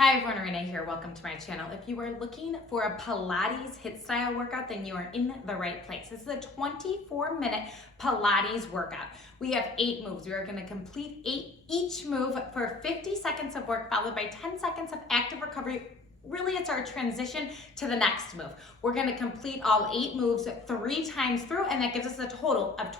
Hi everyone, Renee here. Welcome to my channel. If you are looking for a Pilates HIIT style workout, then you are in the right place. This is a 24-minute Pilates workout. We have 8 moves. We are going to complete each move for 50 seconds of work, followed by 10 seconds of active recovery. Really, it's our transition to the next move. We're going to complete all 8 moves 3 times through, and that gives us a total of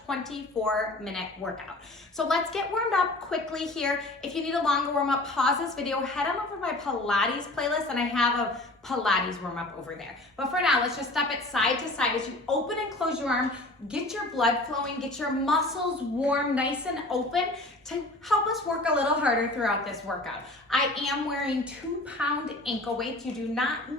24-minute workout. So let's get warmed up quickly here. If you need a longer warm-up, pause this video, head on over to my Pilates playlist, and I have a Pilates warm-up over there. But for now, let's just step it side to side as you open and close your arm, get your blood flowing, get your muscles warm, nice and open to help us work a little harder throughout this workout. I am wearing 2-pound ankle weights. You do not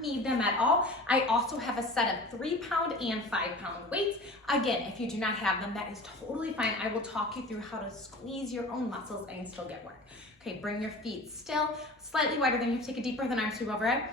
need them at all. I also have a set of 3-pound and 5-pound weights. Again, if you do not have them, that is totally fine. I will talk you through how to squeeze your own muscles and still get work. Okay, bring your feet still, slightly wider than you. Take a deep breath and arm sweep overhead.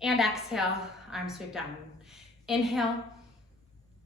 And exhale, arm sweep down. Inhale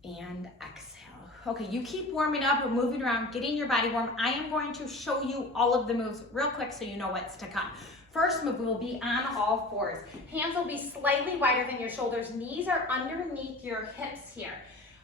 and exhale. Okay, you keep warming up, moving around, getting your body warm. I am going to show you all of the moves real quick so you know what's to come. First move will be on all fours. Hands will be slightly wider than your shoulders. Knees are underneath your hips here.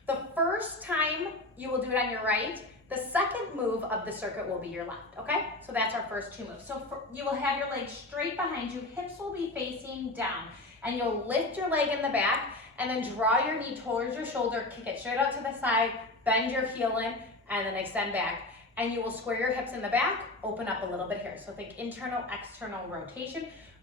The first time you will do it on your right. The second move of the circuit will be your left, okay? So that's our first 2 moves. So you will have your legs straight behind you. Hips will be facing down. And you'll lift your leg in the back and then draw your knee towards your shoulder, kick it straight out to the side, bend your heel in, and then extend back. And you will square your hips in the back, open up a little bit here. So think internal, external rotation.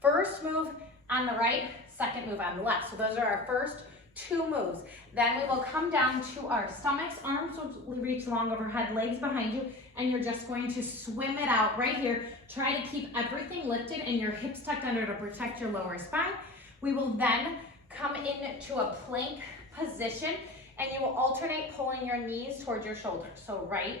First move on the right, second move on the left. So those are our first 2 moves. Then we will come down to our stomachs, arms will reach long overhead, legs behind you, and you're just going to swim it out right here. Try to keep everything lifted and your hips tucked under to protect your lower spine. We will then come into a plank position, and you will alternate pulling your knees towards your shoulders. So right,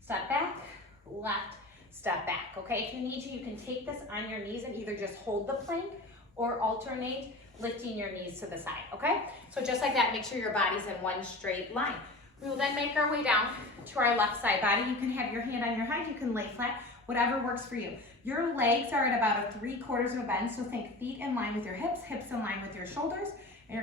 step back, left, step back, okay? If you need to, you can take this on your knees and either just hold the plank or alternate lifting your knees to the side, okay? So just like that, make sure your body's in one straight line. We will then make our way down to our left side body. You can have your hand on your hip, you can lay flat, whatever works for you. Your legs are at about a 3/4 of a bend, so think feet in line with your hips, hips in line with your shoulders, and you're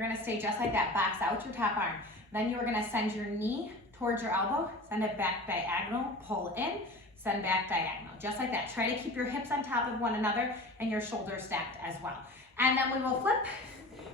gonna stay just like that, box out your top arm. Then you are gonna send your knee towards your elbow, send it back diagonal, pull in, send back diagonal, just like that. Try to keep your hips on top of one another and your shoulders stacked as well. And then we will flip,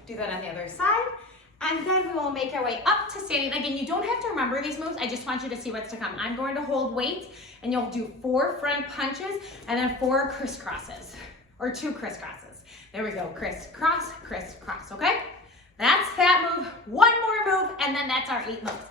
do that on the other side, and then we will make our way up to standing. Again, you don't have to remember these moves. I just want you to see what's to come. I'm going to hold weights, and you'll do 4 front punches, and then 4 crisscrosses, or 2 crisscrosses. There we go, crisscross, crisscross, okay? That's that move. 1 more move, and then that's our 8 moves.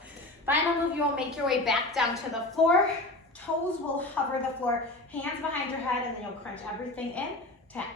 Final move, you will make your way back down to the floor. Toes will hover the floor, hands behind your head, and then you'll crunch everything in, tap,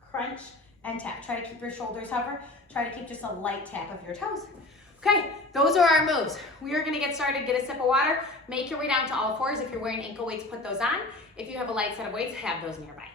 crunch, and tap. Try to keep your shoulders hover. Try to keep just a light tap of your toes. Okay, those are our moves. We are gonna get started, get a sip of water, make your way down to all fours. If you're wearing ankle weights, put those on. If you have a light set of weights, have those nearby.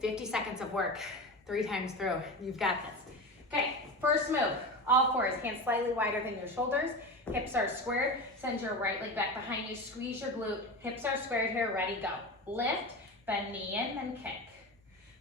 50 seconds of work, 3 times through. You've got this. Okay, first move, all fours, hands slightly wider than your shoulders. Hips are squared. Send your right leg back behind you, squeeze your glute. Hips are squared here, ready, go. Lift, bend knee in, then kick.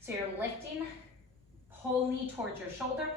So you're lifting, pull knee towards your shoulder,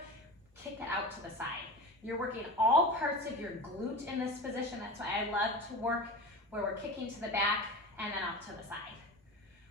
kick it out to the side. You're working all parts of your glute in this position. That's why I love to work where we're kicking to the back and then up to the side.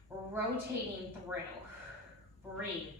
Rotating through. Breathe.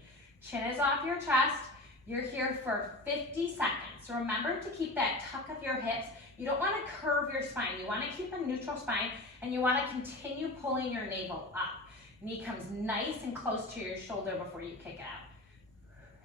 Chin is off your chest. You're here for 50 seconds. So remember to keep that tuck of your hips. You don't want to curve your spine. You want to keep a neutral spine, and you want to continue pulling your navel up. Knee comes nice and close to your shoulder before you kick it out.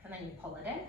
And then you pull it in,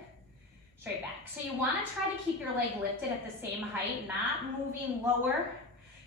straight back. So you want to try to keep your leg lifted at the same height, not moving lower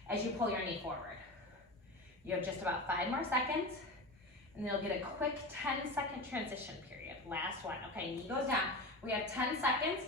as you pull your knee forward. You have just about 5 more seconds, and you'll get a quick 10-second transition period. Last one. Okay, knee goes down. We have 10 seconds.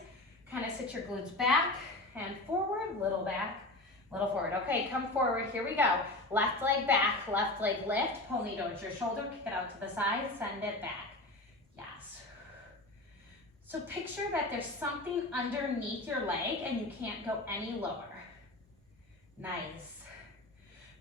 Kind of sit your glutes back and forward, little back, little forward. Okay, come forward, here we go. Left leg back, left leg lift, pull knee towards your shoulder, kick it out to the side, send it back. Yes. So picture that there's something underneath your leg and you can't go any lower. Nice.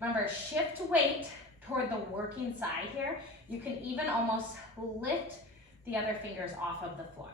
Remember, shift weight toward the working side here. You can even almost lift the other fingers off of the floor.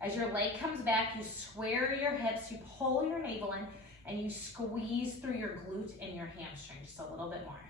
As your leg comes back, you square your hips, you pull your navel in, and you squeeze through your glute and your hamstring just a little bit more.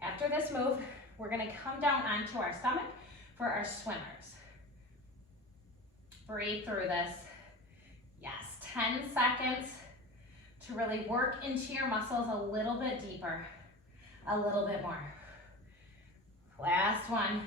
After this move, we're gonna come down onto our stomach for our swimmers. Breathe through this. Yes, 10 seconds to really work into your muscles a little bit deeper, a little bit more. Last one.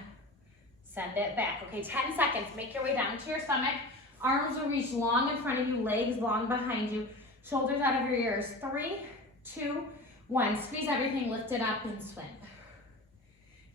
Send it back. Okay, 10 seconds. Make your way down to your stomach. Arms will reach long in front of you, legs long behind you, shoulders out of your ears. 3, 2, 1. Squeeze everything, lift it up and swim.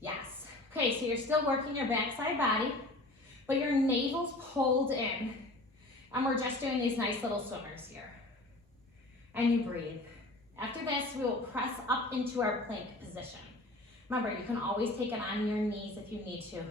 Yes. Okay, so you're still working your backside body, but your navel's pulled in. And we're just doing these nice little swimmers here. And you breathe. After this, we will press up into our plank position. Remember, you can always take it on your knees if you need to.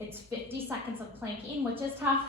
It's 50 seconds of planking, which is tough,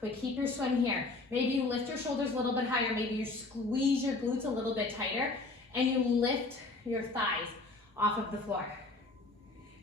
but keep your swim here. Maybe you lift your shoulders a little bit higher, maybe you squeeze your glutes a little bit tighter, and you lift your thighs off of the floor.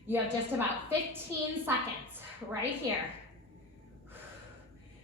You have just about 15 seconds right here.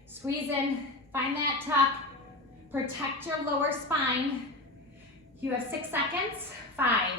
Squeeze in, find that tuck, protect your lower spine. You have 6 seconds. 5,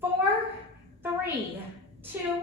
4, 3, 2,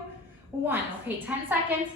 1. Okay, 10 seconds.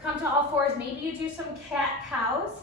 Come to all fours. Maybe you do some cat-cows.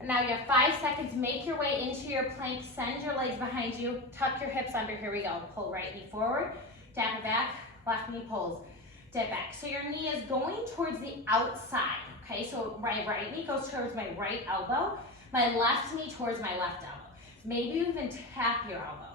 And now you have 5 seconds. Make your way into your plank. Send your legs behind you. Tuck your hips under. Here we go. Pull right knee forward. Tap it back. Left knee pulls. Dip back. So your knee is going towards the outside. Okay, so my right knee goes towards my right elbow. My left knee towards my left elbow. Maybe you even tap your elbow.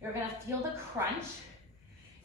You're going to feel the crunch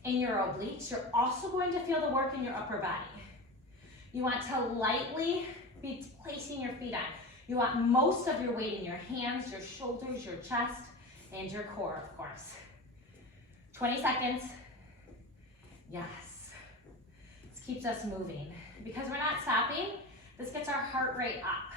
in your obliques. You're also going to feel the work in your upper body. You want to lightly be placing your feet on. You want most of your weight in your hands, your shoulders, your chest, and your core, of course. 20 seconds. Yes. This keeps us moving. Because we're not stopping, this gets our heart rate up.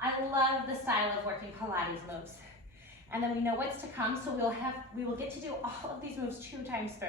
I love the style of working Pilates moves. And then we know what's to come, so we will get to do all of these moves 2 times through.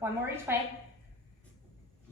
One more each way.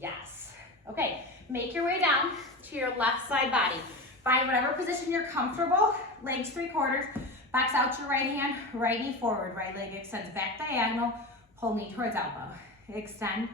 Yes. Okay, make your way down to your left side body. Find whatever position you're comfortable, legs 3/4, box out your right hand, right knee forward, right leg extends back diagonal, pull knee towards elbow. Extend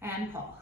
and pull.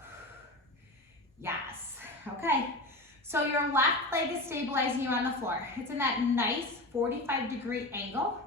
Yes. Okay. So your left leg is stabilizing you on the floor. It's in that nice 45-degree angle.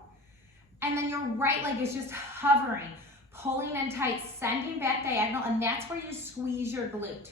And then your right leg is just hovering, pulling in tight, sending back diagonal, and that's where you squeeze your glute.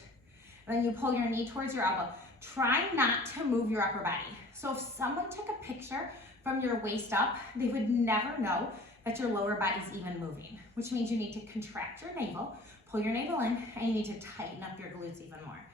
And then you pull your knee towards your elbow. Try not to move your upper body. So if someone took a picture from your waist up, they would never know that your lower body's even moving, which means you need to contract your navel, pull your navel in, and you need to tighten up your glutes even more.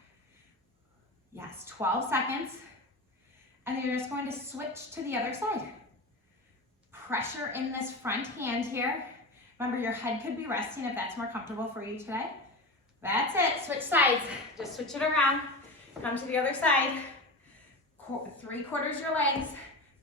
Yes, 12 seconds. And then you're just going to switch to the other side. Pressure in this front hand here. Remember, your head could be resting if that's more comfortable for you today. That's it. Switch sides. Just switch it around. Come to the other side. 3/4 your legs.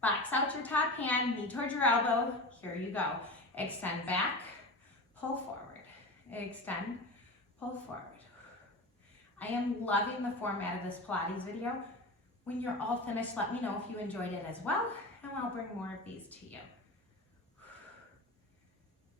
Box out your top hand. Knee towards your elbow. Here you go. Extend back. Pull forward. Extend. Pull forward. I am loving the format of this Pilates video. When you're all finished, let me know if you enjoyed it as well, and I'll bring more of these to you.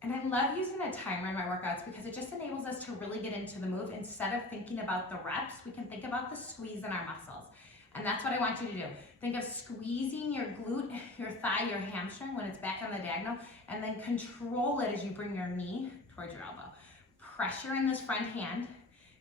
And I love using a timer in my workouts because it just enables us to really get into the move. Instead of thinking about the reps, we can think about the squeeze in our muscles. And that's what I want you to do. Think of squeezing your glute, your thigh, your hamstring when it's back on the diagonal, and then control it as you bring your knee towards your elbow. Pressure in this front hand.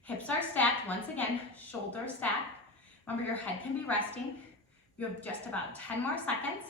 Hips are stacked. Once again, shoulders stacked. Remember, your head can be resting. You have just about 10 more seconds.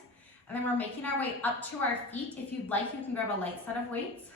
And then we're making our way up to our feet. If you'd like, you can grab a light set of weights.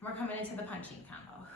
And we're coming into the punching combo.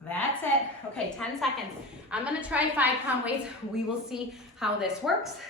That's it. Okay, 10 seconds. I'm gonna try 5-pound weights. We will see how this works.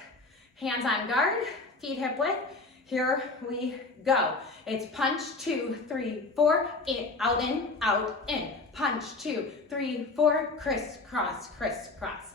Hands on guard, feet hip width. Here we go. It's punch, 2, 3, 4, in, out, in. Punch, 2, 3, 4, crisscross, crisscross.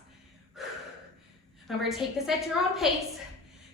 Remember, take this at your own pace.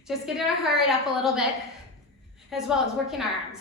Just get your heart rate up a little bit. as well as working our arms.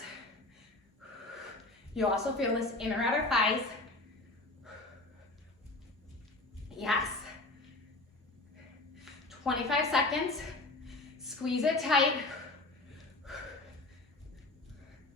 You also feel this inner outer thighs. Yes. 25 seconds. Squeeze it tight.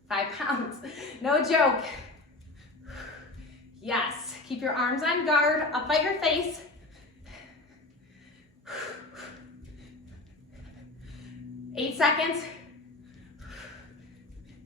5 pounds. No joke. Yes. Keep your arms on guard, up by your face. 8 seconds.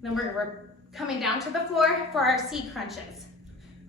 Then we're coming down to the floor for our C crunches.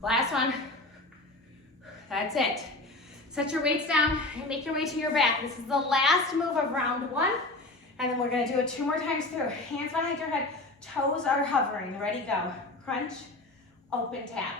Last one. That's it. Set your weights down and make your way to your back. This is the last move of round 1. And then we're gonna do it 2 more times through. Hands behind your head, toes are hovering. Ready, go. Crunch, open, tap.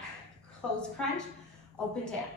Close, crunch, open, tap.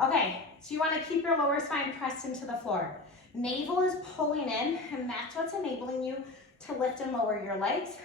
Okay, so you wanna keep your lower spine pressed into the floor. Navel is pulling in, and that's what's enabling you to lift and lower your legs.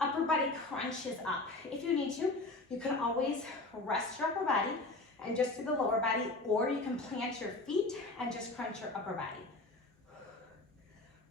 Upper body crunches up. If you need to, you can always rest your upper body and just do the lower body, or you can plant your feet and just crunch your upper body.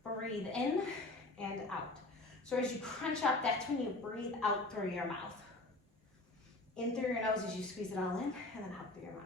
Breathe in and out. So as you crunch up, that's when you breathe out through your mouth. In through your nose as you squeeze it all in, and then out through your mouth.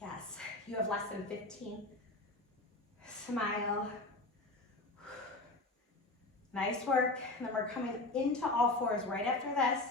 Yes, you have less than 15. Smile. Nice work. And then we're coming into all fours right after this.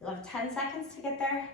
You'll have 10 seconds to get there.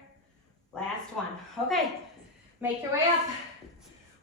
Last one. Okay, make your way up.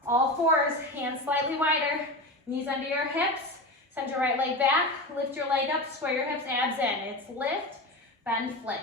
All fours, hands slightly wider, knees under your hips. Send your right leg back, lift your leg up, square your hips, abs in. It's lift, bend, flick.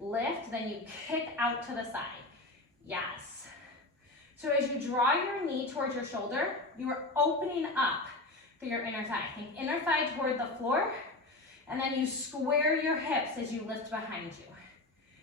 Lift, then you kick out to the side. Yes. So as you draw your knee towards your shoulder, you are opening up through your inner thigh. Think inner thigh toward the floor, and then you square your hips as you lift behind you.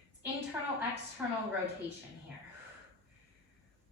It's internal, external rotation here.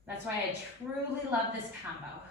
That's why I truly love this combo.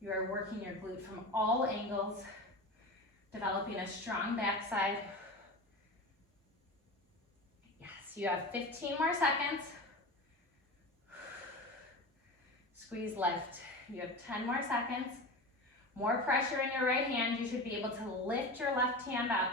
You are working your glute from all angles, developing a strong backside. Yes, you have 15 more seconds. Squeeze, lift. You have 10 more seconds. More pressure in your right hand. You should be able to lift your left hand up.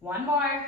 One more.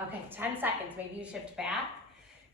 Okay, 10 seconds. Maybe you shift back,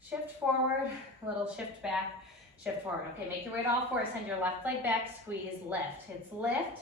shift forward, a little shift back, shift forward. Okay, make your way to all fours. Send your left leg back, squeeze, lift. It's lift,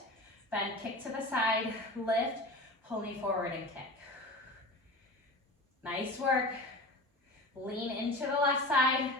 bend, kick to the side, lift, pull knee forward and kick. Nice work. Lean into the left side.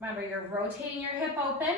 Remember, you're rotating your hip open,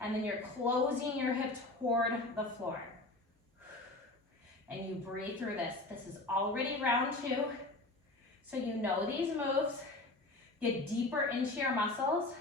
and then you're closing your hip toward the floor. And you breathe through this. This is already round 2, so you know these moves. Get deeper into your muscles.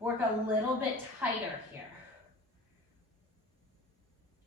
Work a little bit tighter here.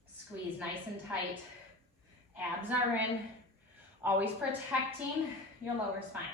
Squeeze nice and tight. Abs are in. Always protecting your lower spine.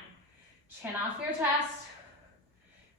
Chin off your chest.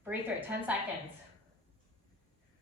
Breathe through it, 10 seconds.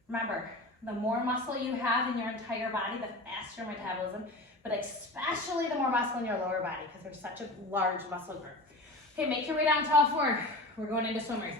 Remember, the more muscle you have in your entire body, the faster metabolism, but especially the more muscle in your lower body because there's such a large muscle group. Okay, make your way down to all 4. We're going into swimmers.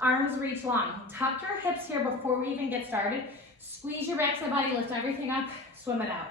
Arms reach long. Tuck your hips here before we even get started. Squeeze your backside body, lift everything up, swim it out.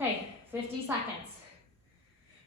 Okay, 50 seconds.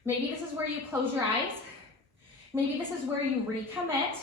Maybe this is where you close your eyes. Maybe this is where you recommit.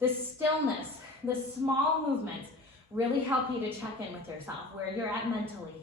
The stillness, the small movements really help you to check in with yourself, where you're at mentally.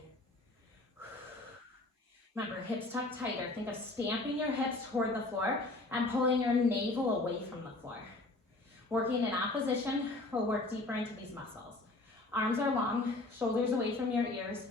Remember, hips tucked tighter. Think of stamping your hips toward the floor and pulling your navel away from the floor. Working in opposition will work deeper into these muscles. Arms are long, shoulders away from your ears.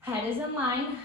Head is in line.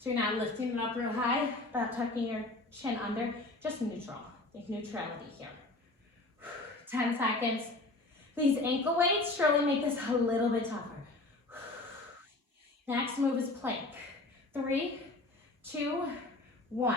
So you're not lifting it up real high, not tucking your chin under, just neutral. Think neutrality here. 10 seconds. These ankle weights surely make this a little bit tougher. Next move is plank. 3, 2, 1.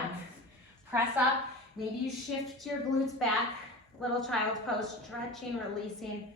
Press up. Maybe you shift your glutes back. Little child's pose, stretching, releasing.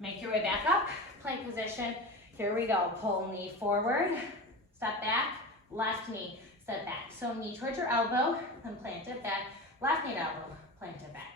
Make your way back up. Plank position. Here we go. Pull knee forward. Step back. Left knee. Step back. So knee towards your elbow, then plant it back. Left knee to elbow, plant it back.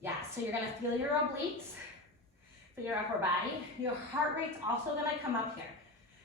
Yeah, so you're gonna feel your obliques. for your upper body. Your heart rate's also gonna come up here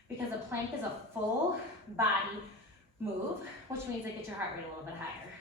because a plank is a full body move, which means they get your heart rate a little bit higher.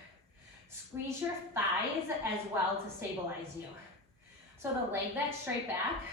Squeeze your thighs as well to stabilize you. So the leg that's straight back,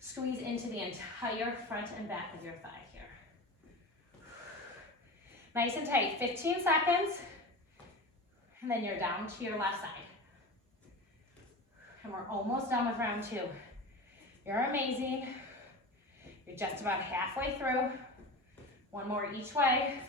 squeeze into the entire front and back of your thigh here. Nice and tight, 15 seconds, and then you're down to your left side. And we're almost done with round 2. You're amazing. You're just about halfway through. One more each way.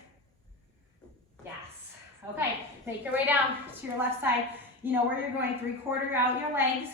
Yes. Okay, make your way down to your left side. You know where you're going, 3/4 out your legs.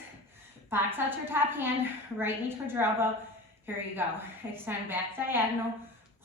Box out your top hand, right knee towards your elbow. Here you go. Extend back diagonal,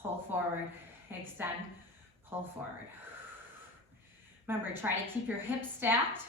pull forward, extend, pull forward. Remember, try to keep your hips stacked.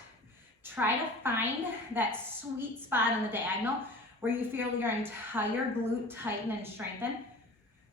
Try to find that sweet spot on the diagonal where you feel your entire glute tighten and strengthen.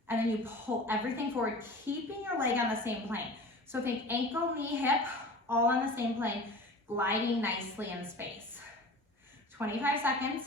And then you pull everything forward, keeping your leg on the same plane. So think ankle, knee, hip, all on the same plane, gliding nicely in space. 25 seconds.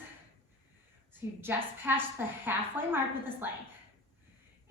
So you just passed the halfway mark with this leg.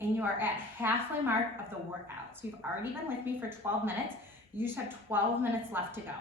And you are at halfway mark of the workout. So you've already been with me for 12 minutes. You just have 12 minutes left to go.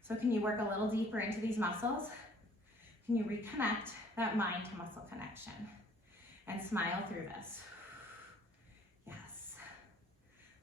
So can you work a little deeper into these muscles? Can you reconnect that mind to muscle connection? And smile through this. Yes.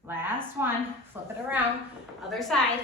Last one. Flip it around. Other side.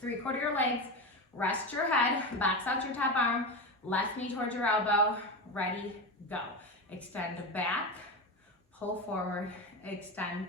3/4 your legs. Rest your head, box out your top arm, left knee towards your elbow, ready, go. Extend back, pull forward, extend,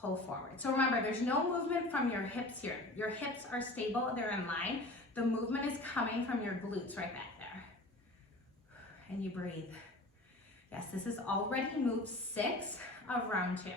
pull forward. So remember, there's no movement from your hips here. Your hips are stable, they're in line. The movement is coming from your glutes right back there. And you breathe. Yes, this is already move 6 of round 2.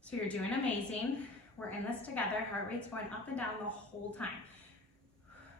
So you're doing amazing. We're in this together. Heart rate's going up and down the whole time.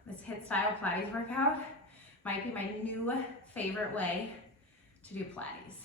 This HIIT style Pilates workout might be my new favorite way to do Pilates.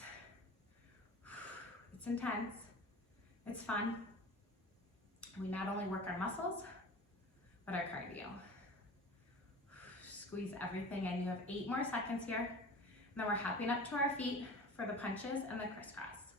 It's intense, it's fun. We not only work our muscles, but our cardio. Squeeze everything in. You have 8 more seconds here. And then we're hopping up to our feet for the punches and the crisscross.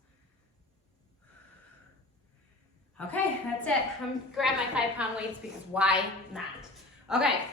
Okay, that's it. I'm gonna grab my 5-pound weights because why not? Okay.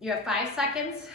You have 5 seconds,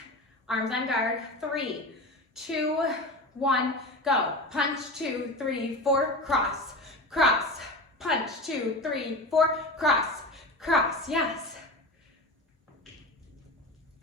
arms on guard. 3, 2, 1, go. Punch, 2, 3, 4, cross, cross. Punch, 2, 3, 4, cross, cross. Yes.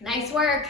Nice work.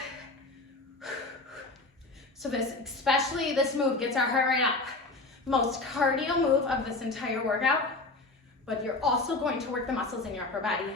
So especially this move gets our heart rate up. Most cardio move of this entire workout, but you're also going to work the muscles in your upper body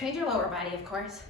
and your lower body, of course.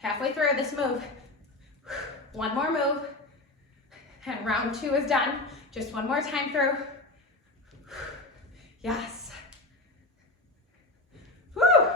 Halfway through this move, one more move, and round 2 is done. Just one more time through. Yes. Woo!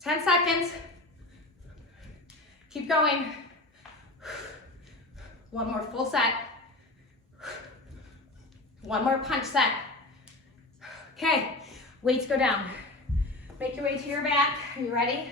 10 seconds. Keep going. One more full set. One more punch set. Okay, weights go down. Make your way to your back. Are you ready?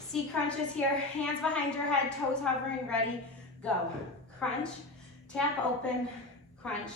C crunches here, hands behind your head, toes hovering, ready, go. Crunch, tap open, crunch,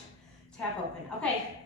tap open. Okay,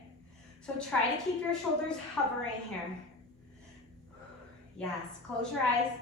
so try to keep your shoulders hovering here. Yes, close your eyes,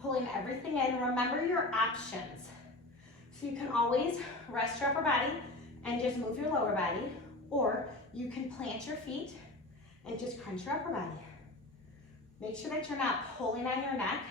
pulling everything in. Remember your options. So you can always rest your upper body and just move your lower body, or you can plant your feet and just crunch your upper body. Make sure that you're not pulling on your neck.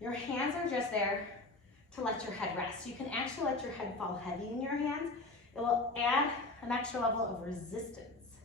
Your hands are just there to let your head rest. You can actually let your head fall heavy in your hands. It will add an extra level of resistance.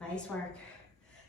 Nice work.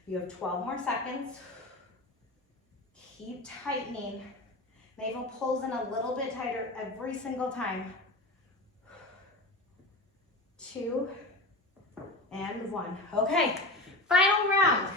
You have 12 more seconds. Keep tightening. Navel pulls in a little bit tighter every single time. 2 and 1. Okay, final round.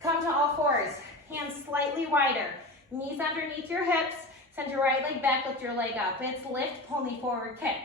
Come to all fours. Hands slightly wider. Knees underneath your hips. Send your right leg back, lift your leg up. It's lift, pull knee forward, kick.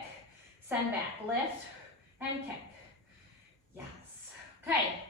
Send back, lift, and kick. Yes. Okay.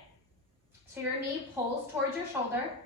So your knee pulls towards your shoulder,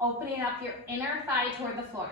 opening up your inner thigh toward the floor.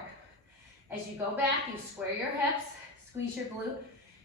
As you go back, you square your hips, squeeze your glute,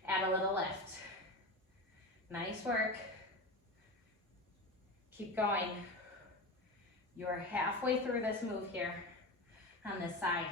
add a little lift. Nice work. Keep going. You're halfway through this move here on this side.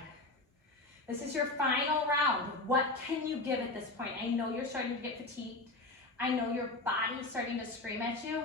This is your final round. What can you give at this point? I know you're starting to get fatigued. I know your body's starting to scream at you,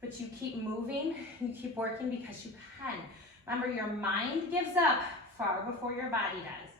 but you keep moving, you keep working because you can. Remember, your mind gives up far before your body does.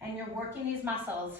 And you're working these muscles,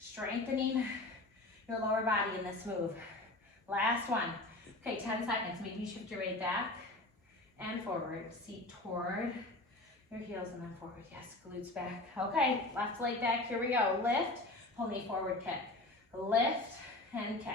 strengthening your lower body in this move. Last one. Okay, 10 seconds. Maybe you shift your weight back and forward. Seat toward your heels and then forward. Yes, glutes back. Okay, left leg back. Here we go. Lift, pull knee forward, kick. Lift and kick.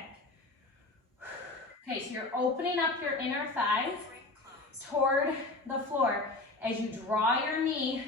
Okay, so you're opening up your inner thigh toward the floor as you draw your knee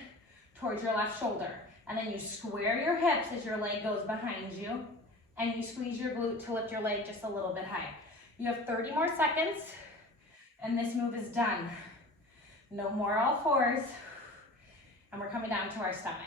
towards your left shoulder. And then you square your hips as your leg goes behind you. And you squeeze your glute to lift your leg just a little bit higher. You have 30 more seconds, and this move is done. No more all fours, and we're coming down to our stomach.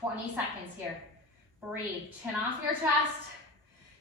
20 seconds here. Breathe, chin off your chest,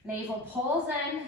navel pulls in.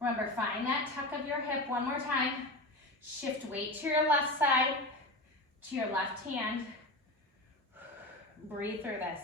Remember, find that tuck of your hip one more time. Shift weight to your left side, to your left hand. Breathe through this.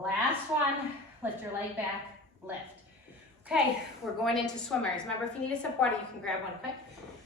Last one, lift your leg back, lift. Okay, we're going into swimmers. Remember, if you need a sip of water, you can grab one quick.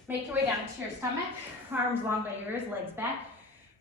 Make your way down to your stomach, arms long by your ears, legs back.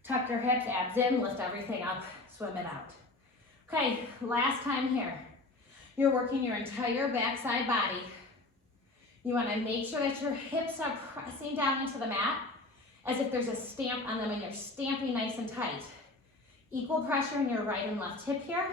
Tuck your hips, abs in, lift everything up, swim it out. Okay, last time here. You're working your entire backside body. You want to make sure that your hips are pressing down into the mat as if there's a stamp on them and you're stamping nice and tight. Equal pressure in your right and left hip here.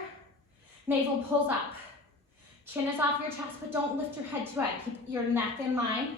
Navel pulls up. Chin is off your chest, but don't lift your head too high. Keep your neck in line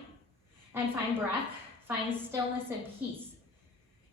and find breath. Find stillness and peace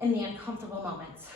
in the uncomfortable moments.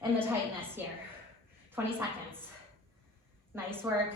And the tightness here. 20 seconds. Nice work.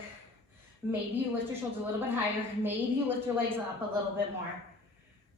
Maybe you lift your shoulders a little bit higher. Maybe you lift your legs up a little bit more.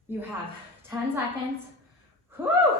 You have 10 seconds. Whew!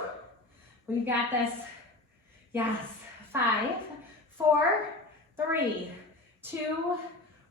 We've got this. Yes. 5, 4, 3, 2,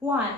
1.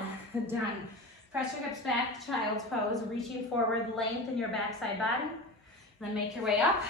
Done. Press your hips back, child's pose, reaching forward, lengthen your backside body. Then make your way up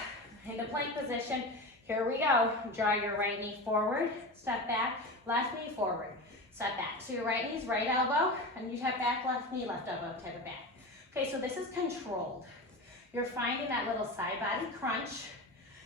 into plank position. Here we go. Draw your right knee forward, step back, left knee forward, step back. So your right knee's right elbow, and you step back, left knee, left elbow, type it back. Okay, so this is controlled. You're finding that little side body crunch.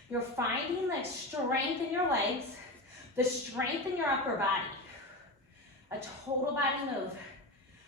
You're finding the strength in your legs, the strength in your upper body. A total body move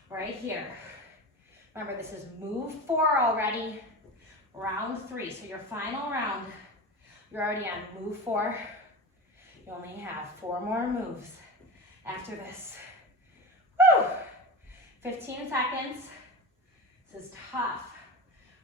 right here. Remember, this is move 4 already, round 3. So your final round, you're already on move 4. You only have 4 more moves after this. Woo! 15 seconds. This is tough.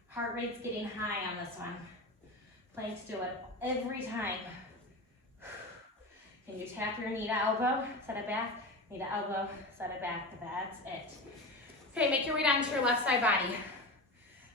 Heart rate's getting high on this one. Planks do it every time. Can you tap your knee to elbow, set it back, knee to elbow, set it back, that's it. Okay, make your way down to your left side body.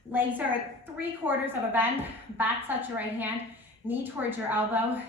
Legs are at 3/4 of a bend, back touch your right hand, knee towards your elbow,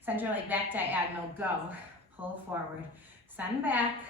send your leg back diagonal, go. Pull forward, send back,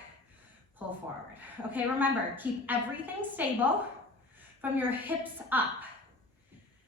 pull forward. Okay, remember, keep everything stable from your hips up.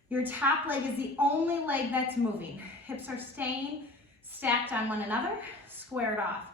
Your top leg is the only leg that's moving. Hips are staying stacked on one another, squared off.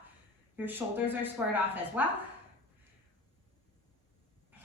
Your shoulders are squared off as well.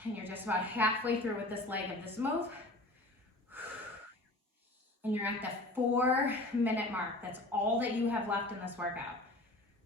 And you're just about halfway through with this leg of this move. And you're at the 4-minute mark. That's all that you have left in this workout.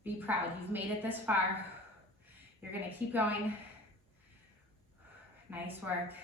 Be proud, you've made it this far. You're gonna keep going. Nice work.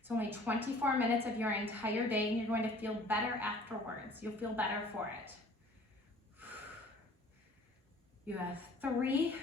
It's only 24 minutes of your entire day and you're going to feel better afterwards. You'll feel better for it. You have 3,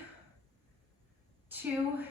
2,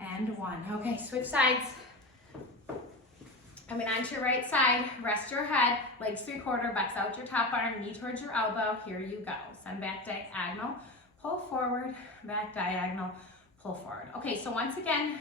and 1. Okay, switch sides. Coming onto your right side, rest your head, legs 3/4, backs out your top arm, knee towards your elbow. Here you go. Send back diagonal, pull forward, back diagonal, pull forward. Okay, so once again,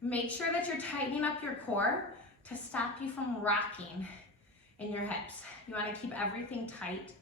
make sure that you're tightening up your core to stop you from rocking in your hips. You want to keep everything tight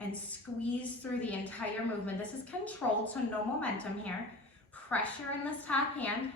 and squeeze through the entire movement. This is controlled, so no momentum here. Pressure in this top hand,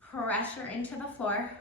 pressure into the floor.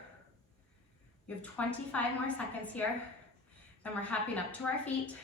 You have 25 more seconds here. Then we're hopping up to our feet.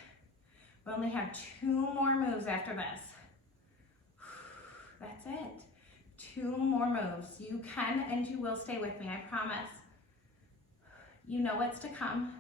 We only have 2 more moves after this. That's it. 2 more moves. You can and you will stay with me, I promise. You know what's to come.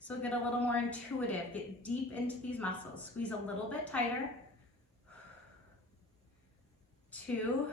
So get a little more intuitive. Get deep into these muscles. Squeeze a little bit tighter. 2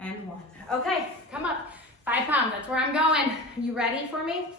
and 1. Okay, come up. 5 pounds, that's where I'm going. You ready for me?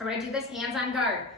We're gonna do this hands on guard.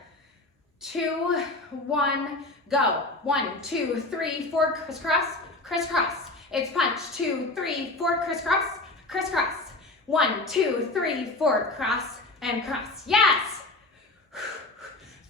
2, 1, go. 1, 2, 3, 4, crisscross, crisscross. It's punch. 2, 3, 4, crisscross, crisscross. 1, 2, 3, 4, cross and cross. Yes!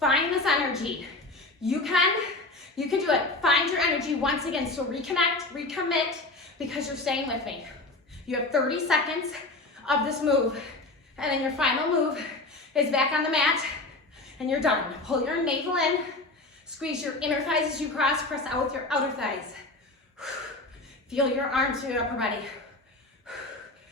Find this energy. You can do it. Find your energy once again. So reconnect, recommit, because you're staying with me. You have 30 seconds of this move, and then your final move is back on the mat, and you're done. Pull your navel in, squeeze your inner thighs as you cross, press out with your outer thighs. Feel your arms through your upper body.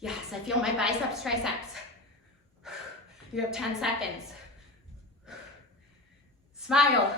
Yes, I feel my biceps, triceps. You have 10 seconds. Smile.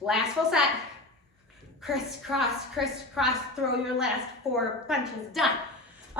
Last full set. Crisscross, crisscross, throw your last 4 punches. Done.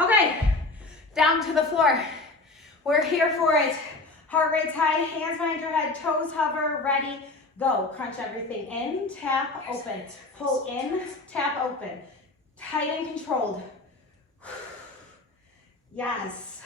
Okay, down to the floor. We're here for it. Heart rate's high, hands behind your head, toes hover, ready, go. Crunch everything in, tap, open. Pull in, tap, open. Tight and controlled. Yes.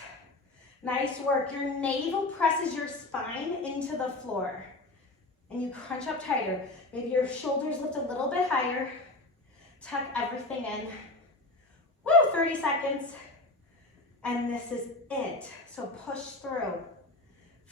Nice work. Your navel presses your spine into the floor. And you crunch up tighter. Maybe your shoulders lift a little bit higher. Tuck everything in. Woo, 30 seconds. And this is it. So push through.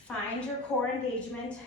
Find your core engagement.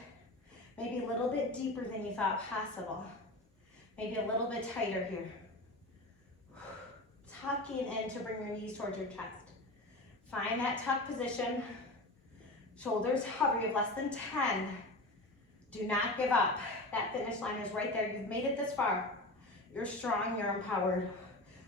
Maybe a little bit deeper than you thought possible. Maybe a little bit tighter here. Tucking in to bring your knees towards your chest. Find that tuck position. Shoulders hover. You have less than 10. Do not give up. That finish line is right there. You've made it this far. You're strong, you're empowered.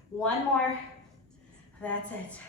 1 more. That's it.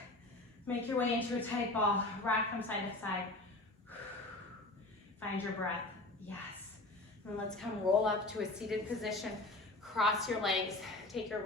Make your way into a tight ball. Rock from side to side. Find your breath. Yes. And let's come roll up to a seated position. Cross your legs. Take your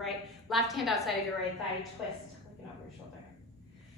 left hand outside of your right thigh. Twist. Looking over your shoulder.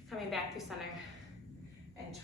Coming back through center. And twist.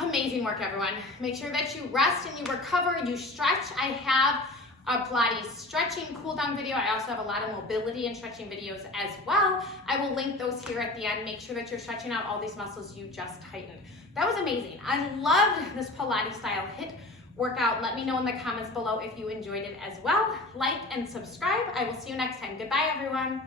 Amazing work, everyone. Make sure that you rest and you recover, you stretch. I have a Pilates stretching cool down video. I also have a lot of mobility and stretching videos as well. I will link those here at the end. Make sure that you're stretching out all these muscles you just tightened. That was amazing. I loved this Pilates style HIIT workout. Let me know in the comments below if you enjoyed it as well. Like and subscribe. I will see you next time. Goodbye, everyone.